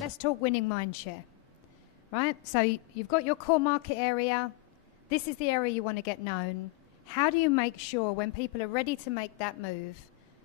Let's talk winning mindshare, right? So you've got your core market area. This is the area you want to get known. How do you make sure when people are ready to make that move,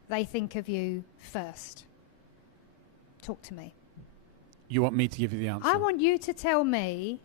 they think of you first? Talk to me. You want me to give you the answer? I want you to tell me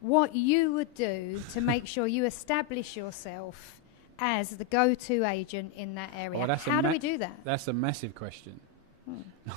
what you would do to make sure you establish yourself as the go-to agent in that area. Oh, how do we do that? That's a massive question.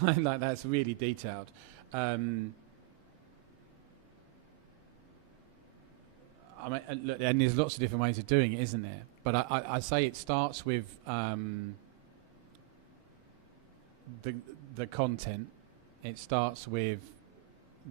Like, that's really detailed. I mean, look, and there's lots of different ways of doing it, isn't there? But I say it starts with the content. It starts with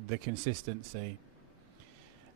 the consistency,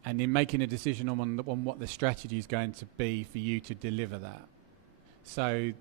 and in making a decision on what the strategy is going to be for you to deliver that. So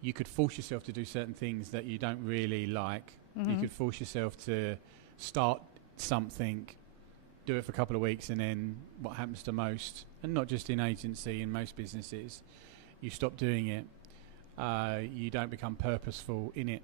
you could force yourself to do certain things that you don't really like. Mm-hmm. You could force yourself to start something, do it for a couple of weeks, and then what happens to most, and not just in agency, in most businesses, you stop doing it. You don't become purposeful in it.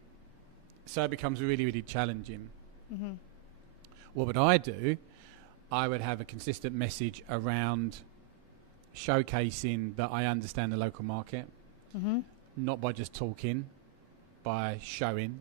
So it becomes really, really challenging. Mm-hmm. What would I do? I would have a consistent message around showcasing that I understand the local market, not by just talking, by showing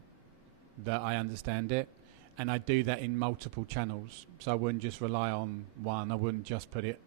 that I understand it. And I do that in multiple channels. So I wouldn't just rely on one. I wouldn't just put it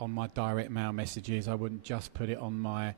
on my direct mail messages. I wouldn't just put it on my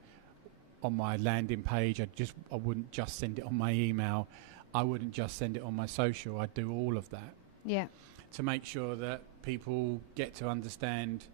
landing page. I wouldn't just send it on my email. I wouldn't just send it on my social. I'd do all of that. Yeah. To make sure that people get to understand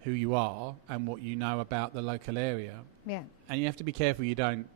who you are and what you know about the local area. Yeah. And you have to be careful you don't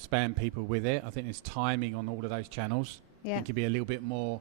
spam people with it. I think there's timing on all of those channels. Yeah. It can be a little bit more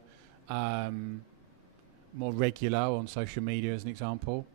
regular on social media, as an example,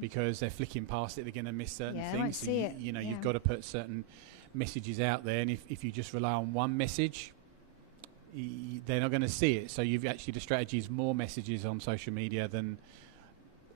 because they're flicking past it. They're going to miss certain things. So you've got to put certain messages out there. And if you just rely on one message, they're not going to see it. So the strategy is more messages on social media than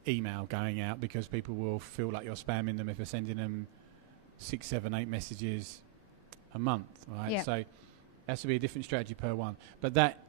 email going out, because people will feel like you're spamming them if you're sending them 6, 7, 8 messages a month, right? Yeah. So it has to be a different strategy per one. But that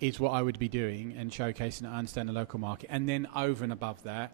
is what I would be doing, and showcasing that I understand the local market. And then over and above that,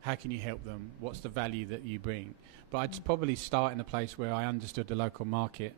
how can you help them? What's the value that you bring? But I'd probably start in a place where I understood the local market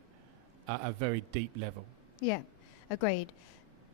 at a very deep level. Yeah, agreed.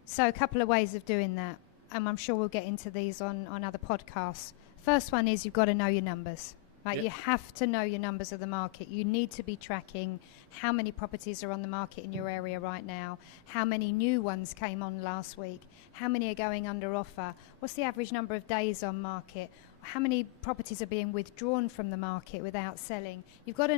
So a couple of ways of doing that. I'm sure we'll get into these on other podcasts. First one is you've got to know your numbers. Right? Yep. You have to know your numbers of the market. You need to be tracking how many properties are on the market in your area right now, how many new ones came on last week, how many are going under offer, what's the average number of days on market, how many properties are being withdrawn from the market without selling. You've got to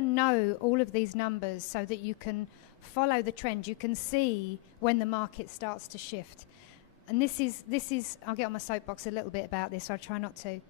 know all of these numbers so that you can follow the trend. You can see when the market starts to shift. And this is I'll get on my soapbox a little bit about this, so I'll try not to.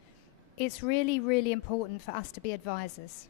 It's really, really important for us to be advisors,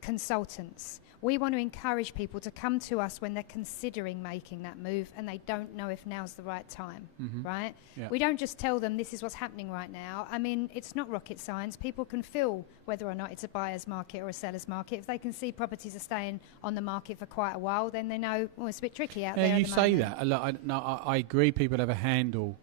consultants. We want to encourage people to come to us when they're considering making that move and they don't know if now's the right time, right? Yeah. We don't just tell them this is what's happening right now. I mean, it's not rocket science. People can feel whether or not it's a buyer's market or a seller's market. If they can see properties are staying on the market for quite a while, then they know, oh, it's a bit tricky out there. Yeah, you say that. I agree people have a handle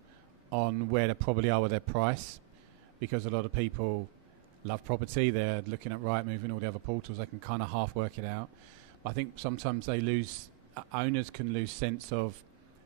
on where they probably are with their price, because a lot of people love property. They're looking at Rightmove and all the other portals. They can kind of half work it out. But I think sometimes owners can lose sense of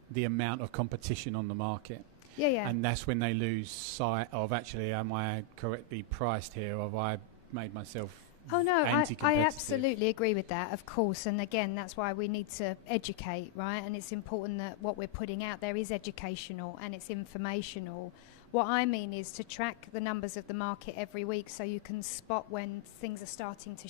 the amount of competition on the market. Yeah, yeah. And that's when they lose sight of, actually, am I correctly priced here, or have I made myself anti-competitive? I absolutely agree with that, of course. And again, that's why we need to educate, right? And it's important that what we're putting out there is educational and it's informational. What I mean is to track the numbers of the market every week so you can spot when things are starting to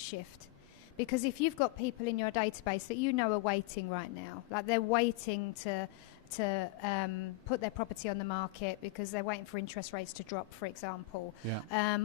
shift. Because if you've got people in your database that you know are waiting right now, like they're waiting to put their property on the market because they're waiting for interest rates to drop, for example,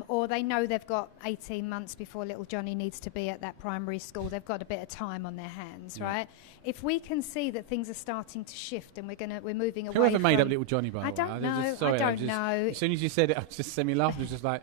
or they know they've got 18 months before little Johnny needs to be at that primary school, they've got a bit of time on their hands, right? If we can see that things are starting to shift and we're moving away. Whoever made up little Johnny, by the way? I don't know. As soon as you said it, I just semi-laughed. It was just like,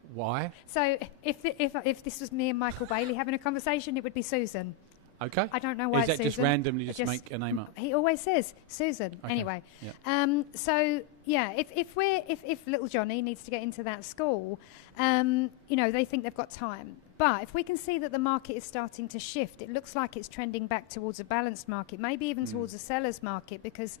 why? So if this was me and Michael Bailey having a conversation, it would be Susan. Okay. I don't know why it's Susan. Is that just randomly just make a name up? He always says Susan. Okay. Anyway. Yep. So yeah, if little Johnny needs to get into that school, they think they've got time. But if we can see that the market is starting to shift, it looks like it's trending back towards a balanced market, maybe even towards a seller's market, because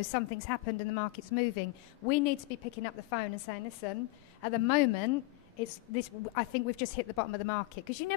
something's happened and the market's moving. We need to be picking up the phone and saying, listen, at the moment, it's this. I think we've just hit the bottom of the market, because you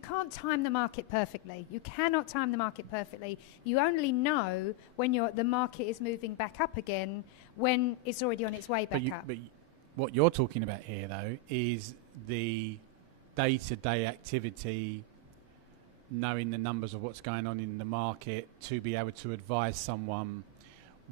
can't time the market perfectly. You cannot time the market perfectly. You only know when the market is moving back up again, when it's already on its way back up. But what you're talking about here, though, is the day-to-day activity, knowing the numbers of what's going on in the market to be able to advise someone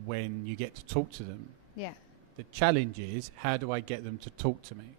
when you get to talk to them. Yeah. The challenge is, how do I get them to talk to me?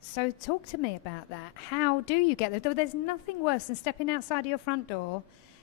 So talk to me about that. How do you get there? There's nothing worse than stepping outside of your front door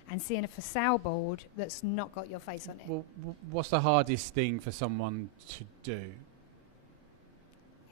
and seeing a for sale board that's not got your face on it. Well, what's the hardest thing for someone to do?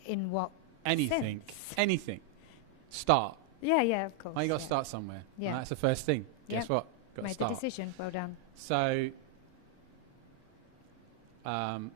In what Anything. sense? Anything. Start. Yeah, of course. Well, you got to start somewhere. Yeah. Right, that's the first thing. Guess what? Got to start. Made the decision. Well done. So,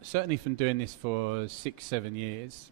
certainly from doing this for 6-7 years,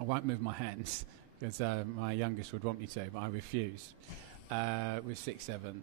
I won't move my hands because my youngest would want me to, but I refuse with 6-7.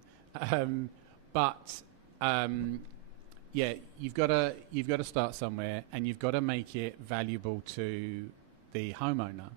You've got to start somewhere, and you've got to make it valuable to the homeowner.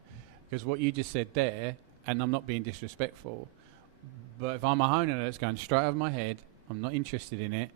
Because what you just said there, and I'm not being disrespectful, but if I'm a homeowner that's going straight over my head, I'm not interested in it,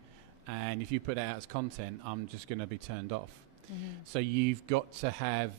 and if you put that out as content, I'm just going to be turned off. Mm-hmm. So you've got to have,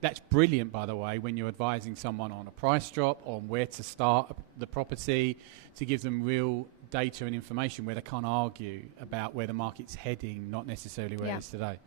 that's brilliant, by the way, when you're advising someone on a price drop, on where to start the property, to give them real data and information where they can't argue about where the market's heading, not necessarily where it is today.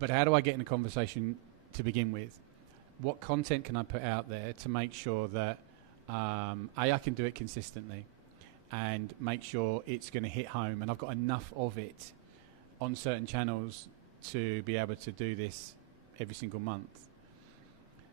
But how do I get in a conversation to begin with? What content can I put out there to make sure that I can do it consistently and make sure it's going to hit home, and I've got enough of it on certain channels to be able to do this every single month.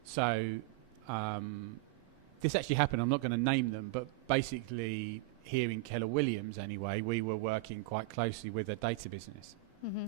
So this actually happened. I'm not going to name them, but basically here in Keller Williams anyway, we were working quite closely with a data business. Mm-hmm.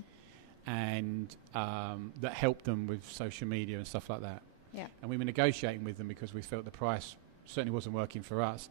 And that helped them with social media and stuff like that. Yeah. And we were negotiating with them because we felt the price certainly wasn't working for us.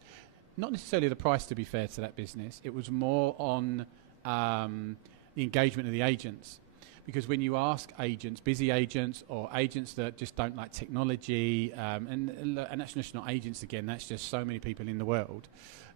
Not necessarily the price, to be fair to that business. It was more on the engagement of the agents. Because when you ask agents, busy agents or agents that just don't like technology, and that's just not agents again, that's just so many people in the world,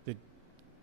that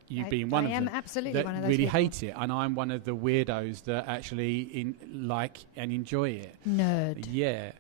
you being one of them, absolutely one of those really people. hate it. And I'm one of the weirdos that actually like and enjoy it. Nerd. Yeah.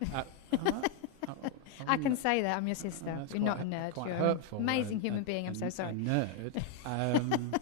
I can say that. I'm your sister. You're not a nerd. You're hurtful, an amazing human being. I'm so sorry. A nerd.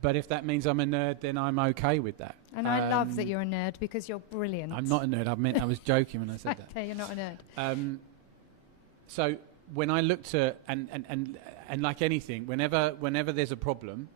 But if that means I'm a nerd, then I'm okay with that. And I love that you're a nerd, because you're brilliant. I'm not a nerd. I was joking when I said that. Okay, you're not a nerd. So when I looked at, and like anything, whenever there's a problem,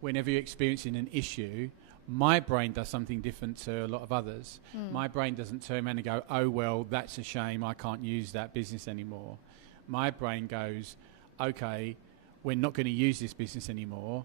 whenever you're experiencing an issue, my brain does something different to a lot of others. My brain doesn't turn around and go, oh, well, that's a shame, I can't use that business anymore. My brain goes, okay, we're not going to use this business anymore.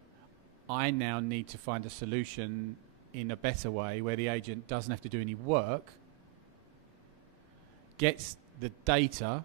I now need to find a solution in a better way where the agent doesn't have to do any work, gets the data,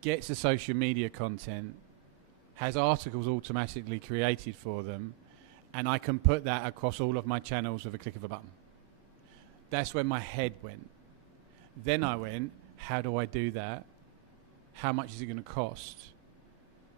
gets the social media content, has articles automatically created for them, and I can put that across all of my channels with a click of a button. That's where my head went. Then I went, how do I do that? How much is it going to cost?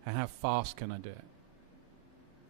And how fast can I do it?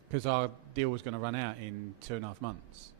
Because our deal was going to run out in 2.5 months.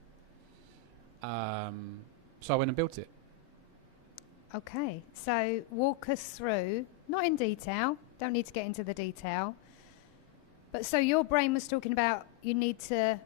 So I went and built it. Okay, so walk us through, not in detail, don't need to get into the detail, but so your brain was talking about you need to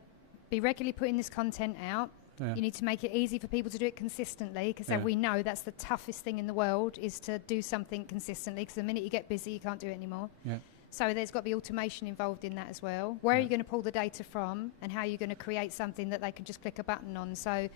be regularly putting this content out. Yeah. You need to make it easy for people to do it consistently, because we know that's the toughest thing in the world, is to do something consistently, because the minute you get busy, you can't do it anymore. Yeah. So there's got to be automation involved in that as well. Where are you going to pull the data from, and how are you going to create something that they can just click a button on? So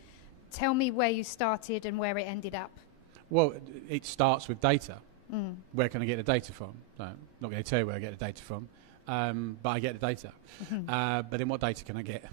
tell me where you started and where it ended up. Well, it starts with data. Where can I get the data from? So I'm not going to tell you where I get the data from. but I get the data. But then what data can I get?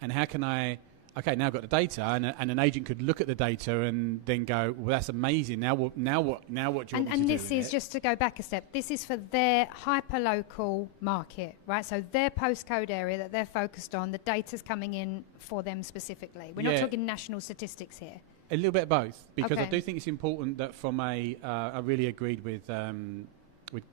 And how can I... Okay, now I've got the data, and an agent could look at the data and then go, well, that's amazing. Now what do you want me to do? And this is, just to go back a step, this is for their hyperlocal market, right? So their postcode area that they're focused on, the data's coming in for them specifically. We're not talking national statistics here. A little bit of both, because I do think it's important that from I really agreed with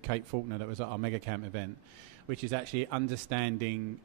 Kate Faulkner that was at our Mega Camp event, which is actually understanding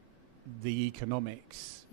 the economics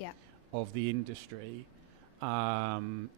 of the industry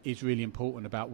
is really important about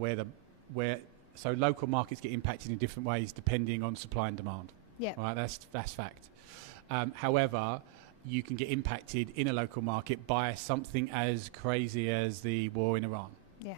so local markets get impacted in different ways depending on supply and demand. Yeah, right. That's fact. However, you can get impacted in a local market by something as crazy as the war in Iran. Yeah,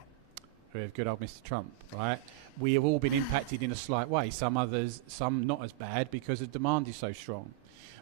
with good old Mr. Trump, right? We have all been impacted in a slight way. Some others, some not as bad because the demand is so strong.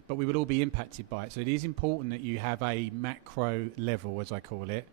But we would all be impacted by it. So it is important that you have a macro level, as I call it,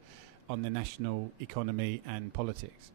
on the national economy and politics.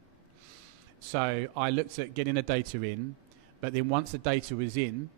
So I looked at getting the data in, but then once the data was in,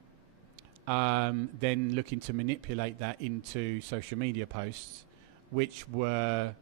then looking to manipulate that into social media posts, which were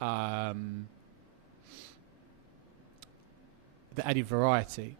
that added variety.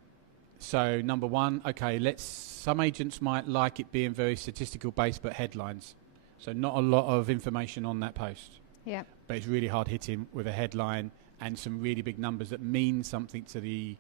So number one, okay, some agents might like it being very statistical based, but headlines. So not a lot of information on that post. Yeah. But it's really hard hitting with a headline and some really big numbers that mean something to the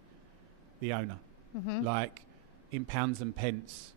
owner. Mm-hmm. Like in pounds and pence,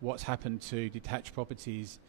what's happened to detached properties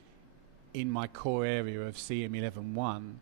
in my core area of CM11-1,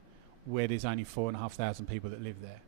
where there's only 4,500 people that live there.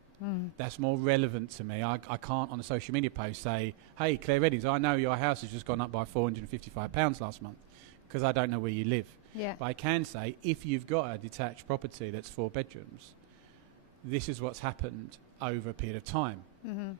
That's more relevant to me. I can't on a social media post say, hey, Claire Reddings, I know your house has just gone up by £455 last month, because I don't know where you live. Yeah. But I can say, if you've got a detached property that's 4 bedrooms, this is what's happened over a period of time. Mm-hmm.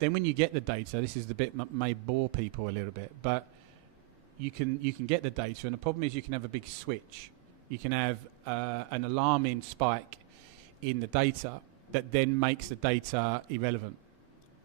Then when you get the data, this is the bit may bore people a little bit, but you can get the data, and the problem is you can have a big switch. You can have an alarming spike in the data that then makes the data irrelevant.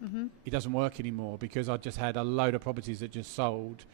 Mm-hmm. It doesn't work anymore because I just had a load of properties that just sold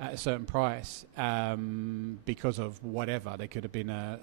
at a certain price because of whatever. There could have been a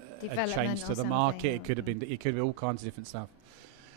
change to the market. It could have been all kinds of different stuff.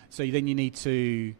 So then you need to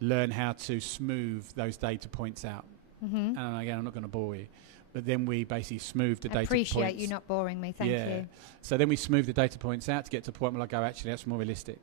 learn how to smooth those data points out. Mm-hmm. And again, I'm not going to bore you. But then we basically smooth the data points. I appreciate you not boring me. Thank you. So then we smooth the data points out to get to a point where I go, actually, that's more realistic.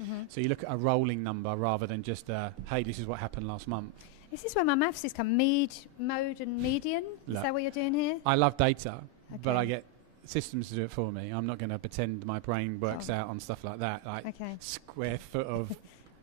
Mm-hmm. So you look at a rolling number rather than just, hey, this is what happened last month. This is where my maths has come. Mode and median? Is that what you're doing here? I love data, but I get systems to do it for me. I'm not going to pretend my brain works out on stuff like that, like square foot of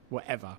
whatever.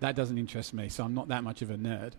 That doesn't interest me, so I'm not that much of a nerd.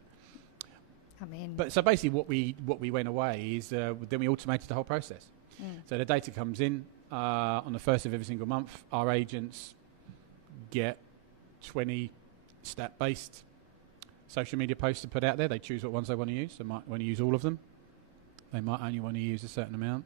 But so basically what we went away is then we automated the whole process. So the data comes in on the first of every single month. Our agents get 20 stat-based social media posts to put out there. They choose what ones they want to use. They might want to use all of them. They might only want to use a certain amount.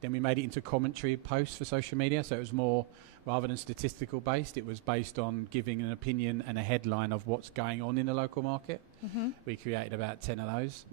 Then we made it into commentary posts for social media, so it was more, rather than statistical based, it was based on giving an opinion and a headline of what's going on in the local market. Mm-hmm. We created about 10 of those.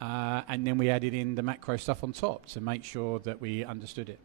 And then we added in the macro stuff on top to make sure that we understood it.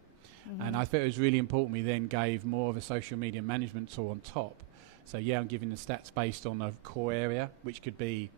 Mm-hmm. And I thought it was really important we then gave more of a social media management tool on top. So I'm giving the stats based on a core area, which could be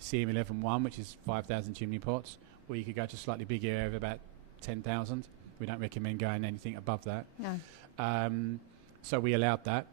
CM11-1, which is 5,000 chimney pots, or you could go to a slightly bigger area of about 10,000. We don't recommend going anything above that. No. So we allowed that.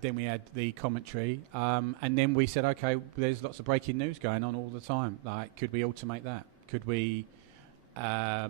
Then we had the commentary. And then we said, okay, there's lots of breaking news going on all the time. Like, could we automate that? Could we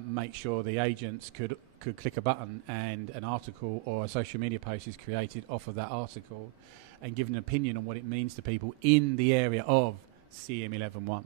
make sure the agents could click a button and an article or a social media post is created off of that article and give an opinion on what it means to people in the area of CM11-1.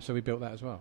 So we built that as well.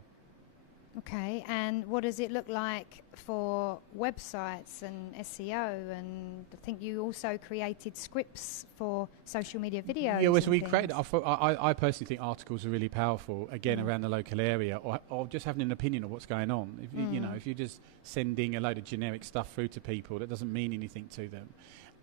Okay, and what does it look like for websites and SEO? And I think you also created scripts for social media videos. Yeah, well, so we created. I personally think articles are really powerful. Again, around the local area, or just having an opinion of what's going on. If you're just sending a load of generic stuff through to people that doesn't mean anything to them,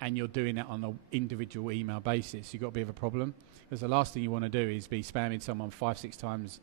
and you're doing it on an individual email basis, you've got a bit of a problem. Because the last thing you want to do is be spamming someone 5-6 times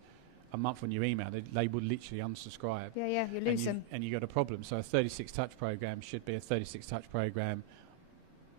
a month on your email, they will literally unsubscribe. Yeah, you lose them. And you got a problem. So a 36 touch program should be a 36 touch program,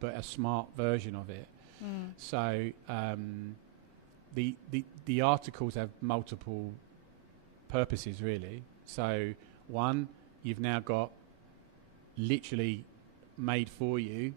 but a smart version of it. So the articles have multiple purposes, really. So one, you've now got literally made for you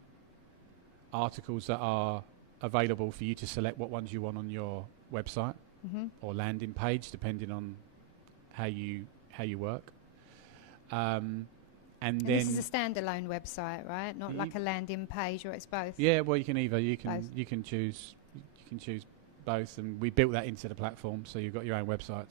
articles that are available for you to select what ones you want on your website or landing page, depending on how you work. And then this is a standalone website, right? Not like a landing page, or it's both. Yeah, well, you can choose both, and we built that into the platform, so you've got your own website.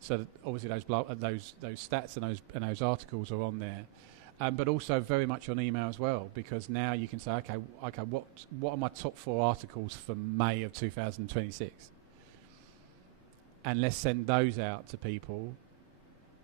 So that obviously those stats and those articles are on there. But also very much on email as well, because now you can say, okay, what are my top 4 articles for May of 2026? And let's send those out to people,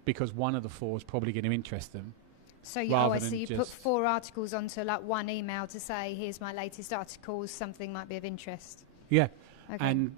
because one of the 4 is probably going to interest them. So you put 4 articles onto like one email to say, here's my latest articles, something might be of interest. Yeah. Okay. And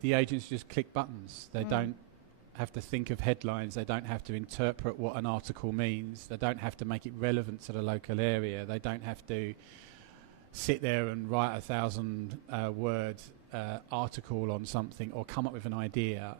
the agents just click buttons. They don't have to think of headlines. They don't have to interpret what an article means. They don't have to make it relevant to the local area. They don't have to sit there and write 1,000 word article on something or come up with an idea.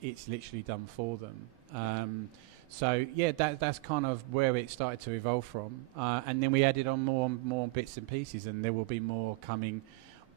It's literally done for them. So yeah, that's kind of where it started to evolve from. And then we added on more and more bits and pieces, and there will be more coming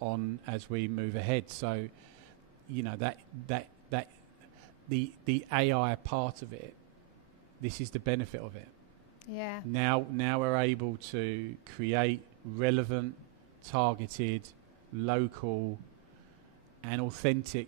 on as we move ahead. So, you know, the AI part of it, this is the benefit of it. Yeah. Now we're able to create relevant, targeted, local, and authentic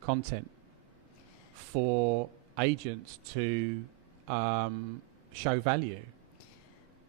content for agents to show value.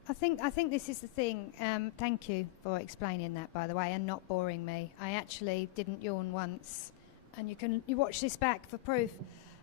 I think this is the thing. Thank you for explaining that, by the way, and not boring me. I actually didn't yawn once, and you watch this back for proof.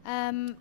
But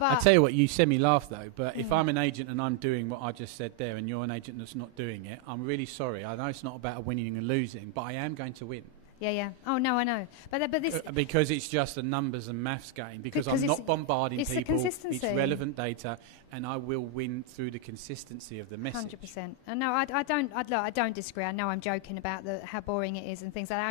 I tell you what, you semi-laugh though, but if I'm an agent and I'm doing what I just said there, and you're an agent that's not doing it, I'm really sorry. I know it's not about winning and losing, but I am going to win. Yeah. Oh no, I know. But this because it's just a numbers and maths game. Because I'm not bombarding it's people. The consistency. It's relevant data, and I will win through the consistency of the message. 100%. And no, I don't disagree. I know I'm joking about how boring it is and things like that,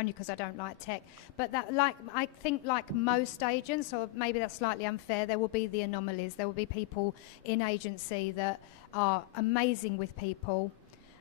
only because I don't like tech. But I think like most agents, or maybe that's slightly unfair, there will be the anomalies. There will be people in agency that are amazing with people.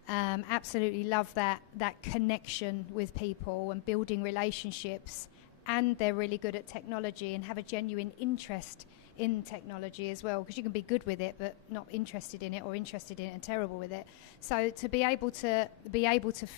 Absolutely love that connection with people and building relationships, and they're really good at technology and have a genuine interest in technology as well, because you can be good with it but not interested in it, or interested in it and terrible with it. So to be able to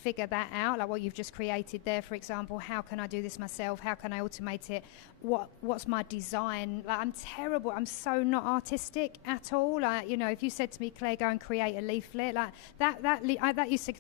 figure that out, like what you've just created there, for example, how can I do this myself? How can I automate it? What's my design? Like, I'm terrible. I'm so not artistic at all. Like, you know, if you said to me, Claire, go and create a leaflet, like that used to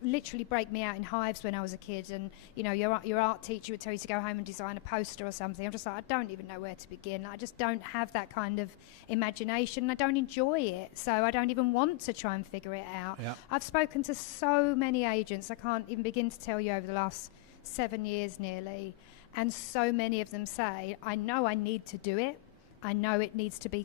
literally break me out in hives when I was a kid. And you know, your art teacher would tell you to go home and design a poster or something. I'm just like, I don't even know where to begin. I just don't have that kind of imagination. I don't enjoy it, so I don't even want to try and figure it out. Yeah. I've spoken to so many agents, I can't even begin to tell you, over the last 7 years nearly, and so many of them say, I know I need to do it, I know it needs to be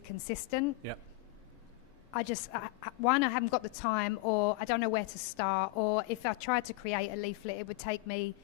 consistent. Yep. I haven't got the time, or I don't know where to start, or if I tried to create a leaflet, it would take me,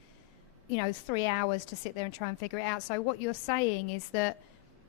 3 hours to sit there and try and figure it out. So what you're saying is that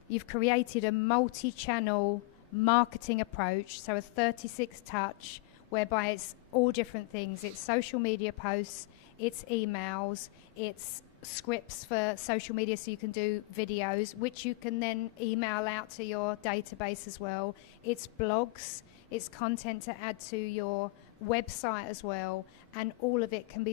you've created a multi-channel marketing approach, so a 36 touch, whereby it's all different things. It's social media posts, it's emails, it's scripts for social media, so you can do videos, which you can then email out to your database as well. It's blogs, it's content to add to your website as well, and all of it can be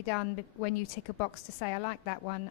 done when you tick a box to say, I like that one,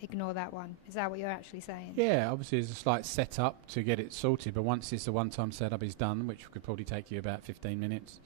ignore that one. Is that what you're actually saying? Yeah, obviously there's a slight setup to get it sorted, but once it's a one-time setup is done, which could probably take you about 15 minutes,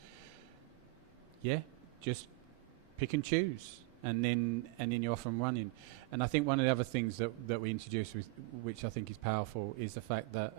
just pick and choose. And then you're off and running. And I think one of the other things that we introduced, which I think is powerful, is the fact that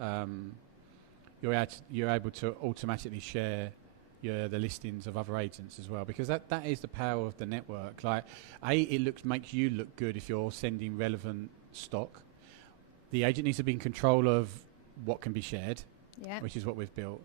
you're able to automatically share the listings of other agents as well, because that is the power of the network. Like, it makes you look good if you're sending relevant stock. The agent needs to be in control of what can be shared, which is what we've built.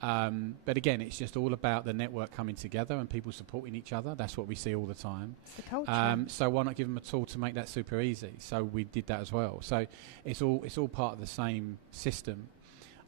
But again, it's just all about the network coming together and people supporting each other. That's what we see all the time. It's the culture. So why not give them a tool to make that super easy? So we did that as well. So it's all part of the same system.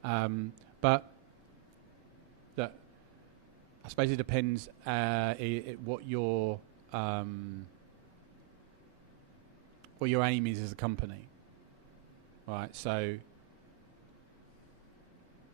But look, I suppose it depends what your aim is as a company, right? So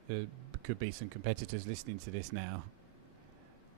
there could be some competitors listening to this now,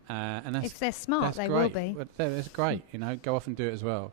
and that's, if they're smart, they great. will be. Well, that's great. Go off and do it as well.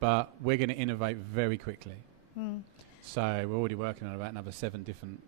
But we're going to innovate very quickly. So we're already working on about another 7 different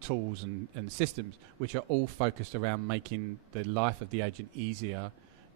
tools and systems, which are all focused around making the life of the agent easier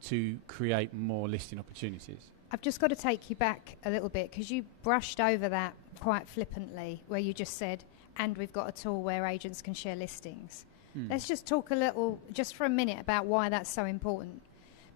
to create more listing opportunities. I've just got to take you back a little bit, because you brushed over that quite flippantly, where you just said, and we've got a tool where agents can share listings. Let's just talk a little, just for a minute, about why that's so important.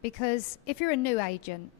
Because if you're a new agent,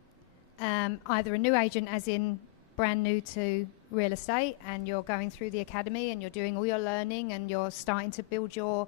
either a new agent as in brand new to real estate, and you're going through the academy and you're doing all your learning and you're starting to build your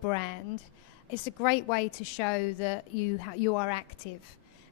brand, it's a great way to show that you are active.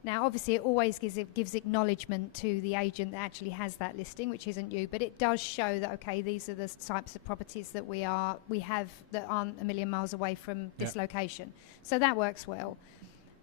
Now, obviously, it always gives acknowledgement to the agent that actually has that listing, which isn't you, but it does show that, okay, these are the types of properties that we have that aren't a million miles away from this location. So that works well.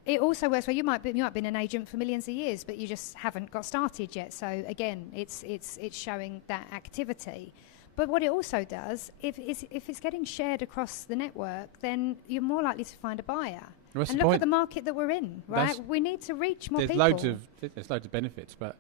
It also works well. You might have been an agent for millions of years, but you just haven't got started yet. So again, it's showing that activity. But what it also does, if it's getting shared across the network, then you're more likely to find a buyer. What's and the look point? at the market that we're in, right? We need to reach more people. There's loads of benefits, but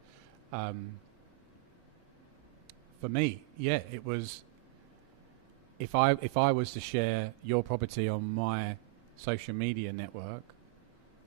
for me, it was, if I was to share your property on my social media network,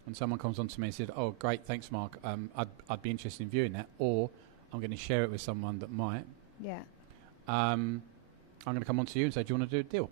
and someone comes on to me and said, "Oh, great, thanks, Mark. I'd be interested in viewing that," or I'm going to share it with someone that might. Yeah. I'm going to come on to you and say, "Do you want to do a deal?"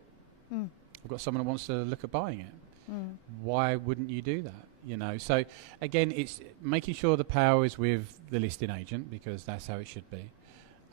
I've got someone who wants to look at buying it. Why wouldn't you do that? So again, it's making sure the power is with the listing agent, because that's how it should be.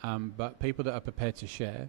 But people that are prepared to share,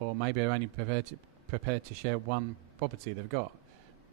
or maybe are only prepared to share one property they've got,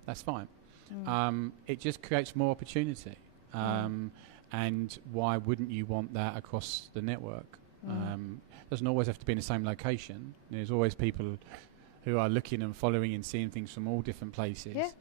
that's fine. It just creates more opportunity. And why wouldn't you want that across the network? Doesn't always have to be in the same location. There's always people who are looking and following and seeing things from all different places.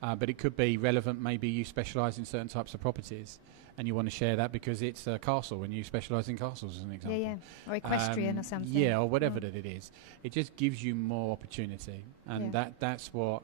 But it could be relevant. Maybe you specialise in certain types of properties and you want to share that because it's a castle and you specialise in castles, as an example. Or equestrian or something. Or whatever that it is. It just gives you more opportunity. And that's what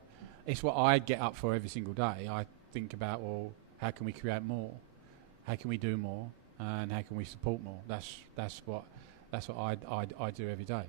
I get up for every single day. I think about, well, how can we create more? How can we do more? And how can we support more? That's what I do every day.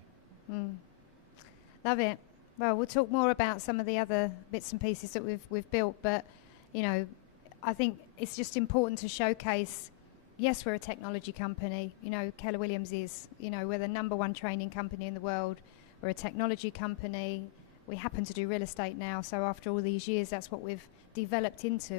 Love it. Well, we'll talk more about some of the other bits and pieces that we've built, but I think it's just important to showcase. Yes, we're a technology company. Keller Williams is. We're the #1 training company in the world. We're a technology company. We happen to do real estate now, so after all these years, that's what we've developed into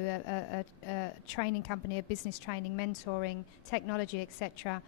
a training company, a business training, mentoring, technology, etc.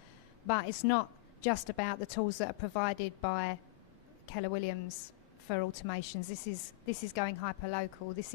But it's not just about the tools that are provided by Keller Williams for automations. This is going hyperlocal. This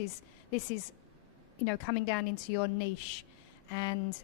is coming down into your niche. And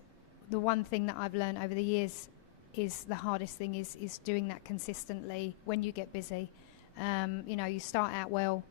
the one thing that I've learned over the years is the hardest thing is doing that consistently when you get busy. You start out well,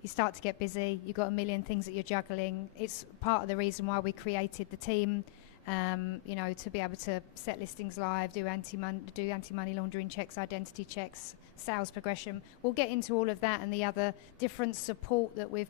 you start to get busy, you've got a million things that you're juggling. It's part of the reason why we created the team, to be able to set listings live, do anti-money laundering checks, identity checks, sales progression. We'll get into all of that and the other different support that we've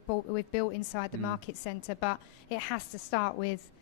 built inside the market centre, but it has to start with,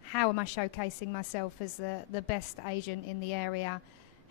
how am I showcasing myself as the best agent in the area?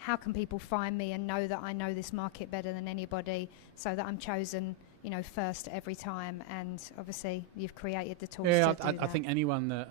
How can people find me and know that I know this market better than anybody, so that I'm chosen, first every time? And obviously, you've created the tools to do that. I think anyone that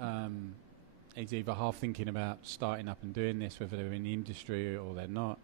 is either half thinking about starting up and doing this, whether they're in the industry or they're not,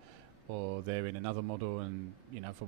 or they're in another model, and for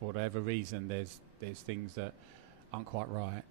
whatever reason, there's things that aren't quite right.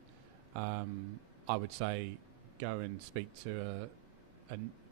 I would say go and speak to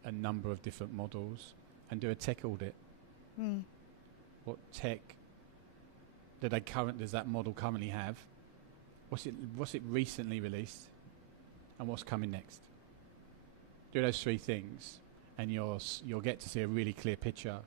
a number of different models and do a tech audit. What tech does that model currently have? What's it recently released, and what's coming next? Do those three things, and you'll get to see a really clear picture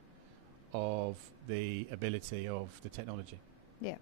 of the ability of the technology. Yeah.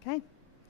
Okay.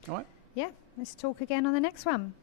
All right. Yeah. Let's talk again on the next one.